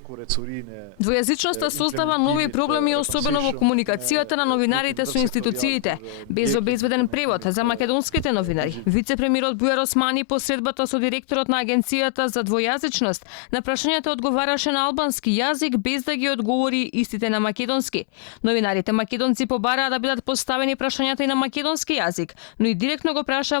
Двојазичноста создава нови проблеми, особено во комуникацијата на новинарите со институциите, без обезбеден превод за македонските новинари. Вице-премиерот Бујар Османи по средбата со директорот на Агенцијата за двојазичност на прашањата одговараше на албански јазик без да ги одговори истите на македонски. Новинарите македонци побараа да бидат поставени прашањата и на македонски јазик, но и директно го праша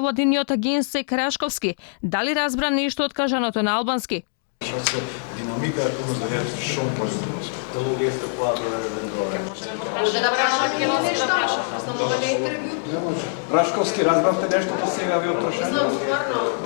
владиниот агенце Крашковски дали разбра нешто од кажаното на албански. Dinamika je puno zajedno šom pozitivno. Може да прашате нешто? Основно интервју. Рашковски, разбравте нешто до сега ви прашање?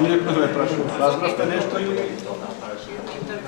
Директно ве прашувам. Разбравте нешто или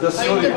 да се оди?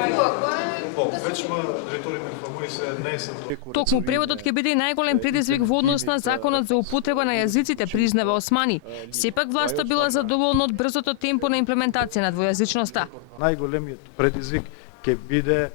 Токму преводот ќе биде и најголем предизвик во однос на законот за употреба на јазиците, признава Османи. Сепак власта била задоволна од брзото темпо на имплементација на двојазичноста. Најголемиот предизвик ќе биде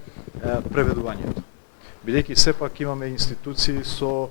преведувањето. Бидејќи сепак имаме институции со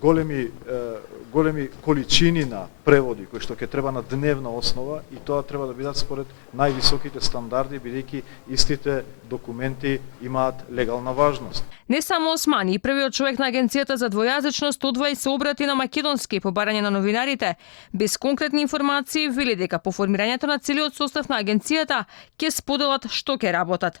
големи количини на преводи кои што ќе треба на дневна основа и тоа треба да бидат според највисоките стандарди, бидејќи истите документи имаат легална важност. Не само Османи, и првиот човек на Агенцијата за двојазичност одвај се обрати на македонски по барање на новинарите. Без конкретни информации вели дека по формирањето на целиот состав на агенцијата ќе споделат што ќе работат.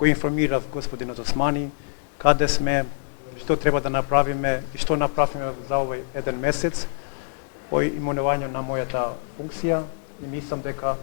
Кој информирав господинот Османи, каде сме, што треба да направиме и што направиме за овој еден месец по именување на мојата функција и мислам дека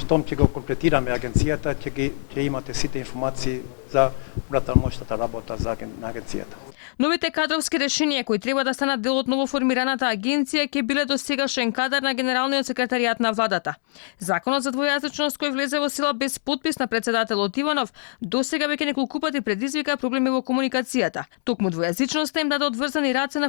штом ќе го комплетираме агенцијата, ќе имате сите информации за вратаношната работа на агенцијата. Новите кадровски решенија кои треба да станат дел од новоформираната агенција ќе биле досегашен кадар на генералниот секретаријат на владата. Законот за двојазичност кој влезе во сила без подпис на председателот Иванов, досега веќе неколку пати предизвика проблеми во комуникацијата. Токму двојазичноста им даде одврзани раце на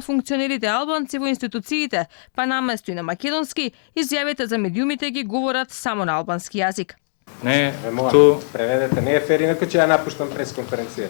функционерите албанци во институциите, па наместо и на македонски, изјавите за медиумите ги говорат само на албански јазик. Не, ту преведете, не е фер, инаку ќе ја напуштам пресконференција.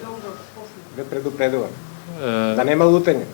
Ве предупредувам. Да нема лутење.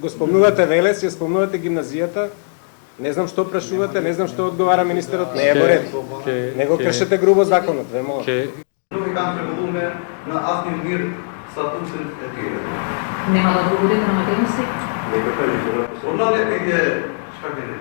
Го спомнувате Велес, ја спомнувате гимназијата, не знам што прашувате, не знам што одговара министерот, не е во ред. Не го кршете грубо законот, ве молам. Nuk i kanë rregullume në asnjë mënyrë statusin e tyre. Нема да го будете на македонски? Не го кажете. Онле е çka keni?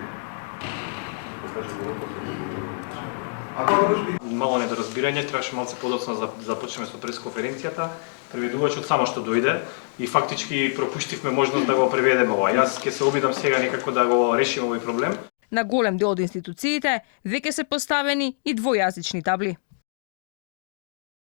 Мало недоразбирање, требаше малце подоцна да започнеме со пресконференцијата. Преведувачот само што дојде и фактички пропуштивме можност да го преведеме ова. Јас ќе се обидам сега некако да го решиме овој проблем. На голем дел од институциите веќе се поставени и двојазични табли.